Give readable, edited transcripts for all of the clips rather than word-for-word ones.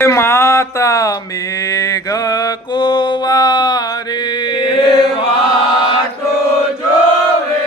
માતા મેઘ કુંવારે વાટો જોવે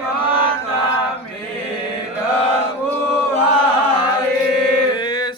માતા મેઘ કુંવારે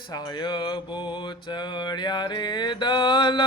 સાયબો ચડ્યા રે દલ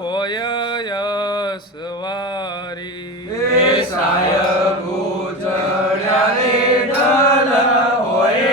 હોય યશવારી સાયબો ચડ્યા રે દલ હોય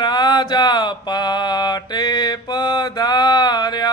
રાજા પાટે પધાર્યા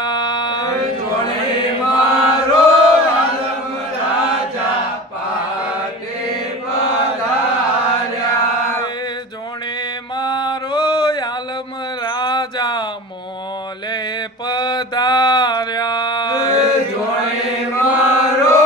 જોણે મારો આલમ રાજા પાટે પધાર્યા જોણે મારો આલમ રાજા મોલે પધાર્યા જોણે મારો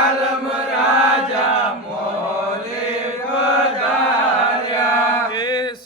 આલમ રાજા મોલે પધાર્યા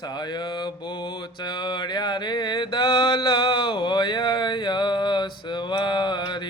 સાયબો ચડ્યા રે દલ હોય યશવારી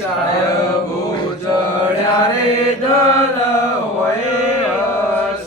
સાયબો ચડ્યા રે દલ હોય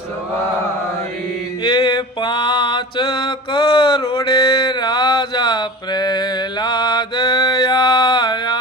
યશવારી એ 5 કરોડે રાજા પ્રહલાદ આયા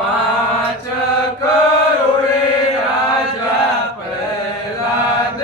5 કરોડે રાજા પ્રહલાદ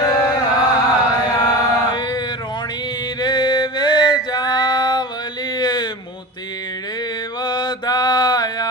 મોતીડે વધાયા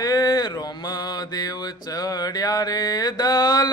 હે રોમદેવ ચડ્યા રે દલ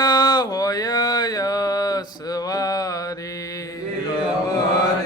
હોય યશવારી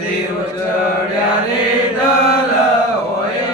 દેવ ચડ્યા રે દલ હોય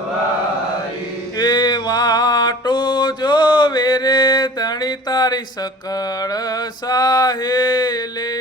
યશવારી એ વાટો જોવે રે તણી તારી સકળ સાહેલે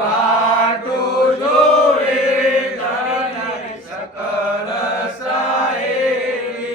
વાટો જોવે તારી સકળ સાહેલી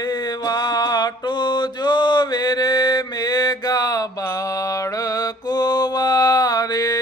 એ વાટો જોવે રે મેઘા બાળકો વારે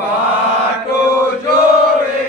વાટો જોવે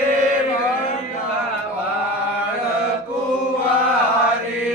બાળકો વારે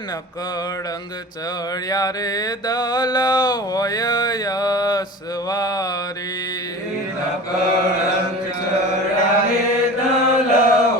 નકળંગ ચડ્યા રે દલ હોય યશવારી નકળંગ ચડ્યા રે દલ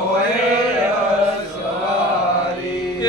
હોય યશવારી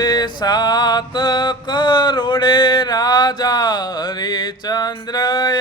એ 7 કરોડે રાજા હરિચંદ્ર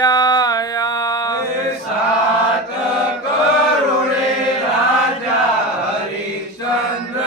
આયા 7 કરોડે રાજા હરિશ્ચંદ્ર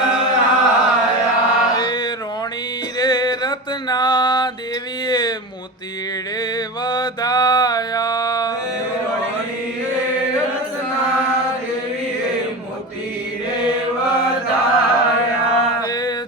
આયા રોણી રે રત્ના દેવીએ મોતીડે વધાયા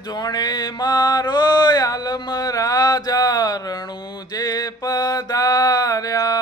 જોણે મારો આલમ રાજા રણુ જે પધાર્યા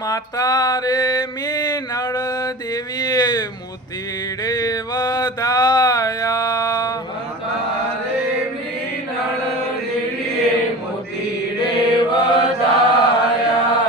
માતા રે મીનળ દેવીએ મોતીડે વધાયા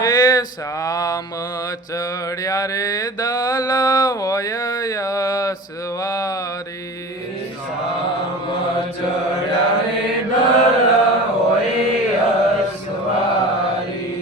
હે શામ ચડ્યા રે દલ હોય યશવારી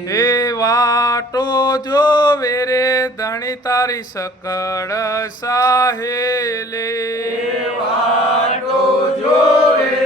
હે વાટો જોવે રે ધણી તારી સકળ સાહેલે વાટો જોવે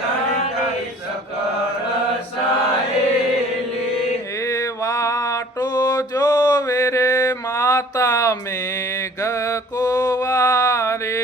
તારી સકળ સાહેલી હે વાટો જોવે રે માતા મેઘ કુંવારે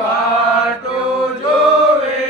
વાટો જોવે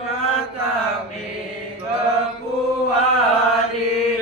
માતા મેઘ કુંવારી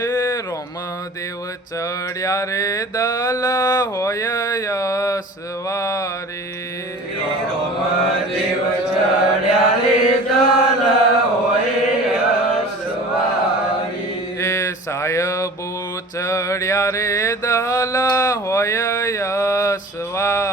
રોમદેવ ચડ્યા રે દલ હોય યશવારી રોમદેવ ચડ્યા રે દલ હોય યશવારી એ સાયબો ચડ્યા રે દલ હોય યશવારી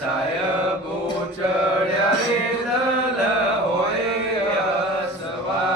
સાયબો ચડ્યા રે દલ હોય યશવારી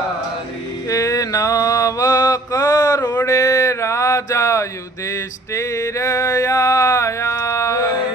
9 કરોડે રાજા યુદ્ધ યુધિષ્ઠિર આયા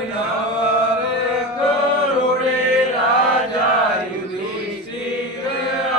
નવરે કરુણે રાજા યુધિષ્ઠિર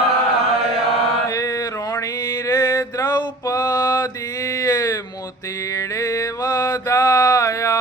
આયા. એ રોણી રે દ્રૌપદીએ મોતીડે વધાયા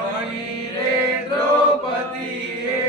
રોણી રે દ્રૌપદીએ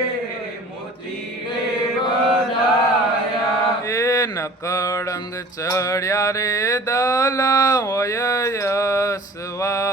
મોતીડે વધાયા. એ નકળંગ ચડ્યા રે દલ હોય યશવારી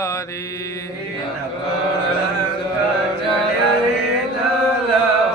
ચડ્યા રે દલ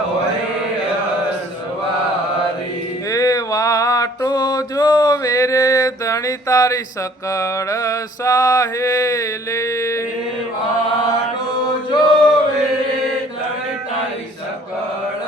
હોય અસવારી. એ વાટો જોવે રે ધણી તારી સકળ સાહેલે વાટો જોવે રે ધણી તારી સકળ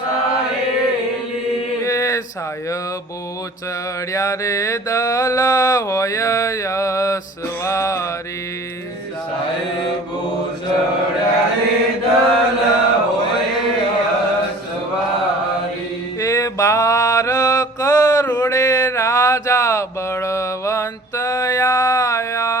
સાહેલી. એ સાયબો ચડ્યા રે દલ હોય યશવારી સાહેબો ચડ્યા રે દલ હોય અસવારી. એ 12 કરોડે રાજા બળવંત આયા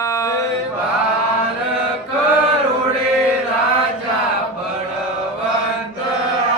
12 કરોડે રાજા બળવંત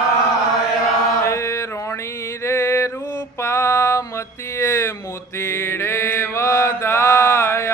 આયા. એ રોણી રે રૂપામતીએ મોતીડે વધાયા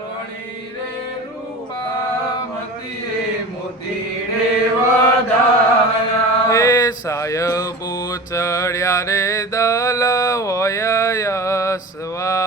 રોણી રે રૂપામતીએ મોતીડે વધાયા. એ સાયબો ચડ્યા રે દલ હોય યશવારી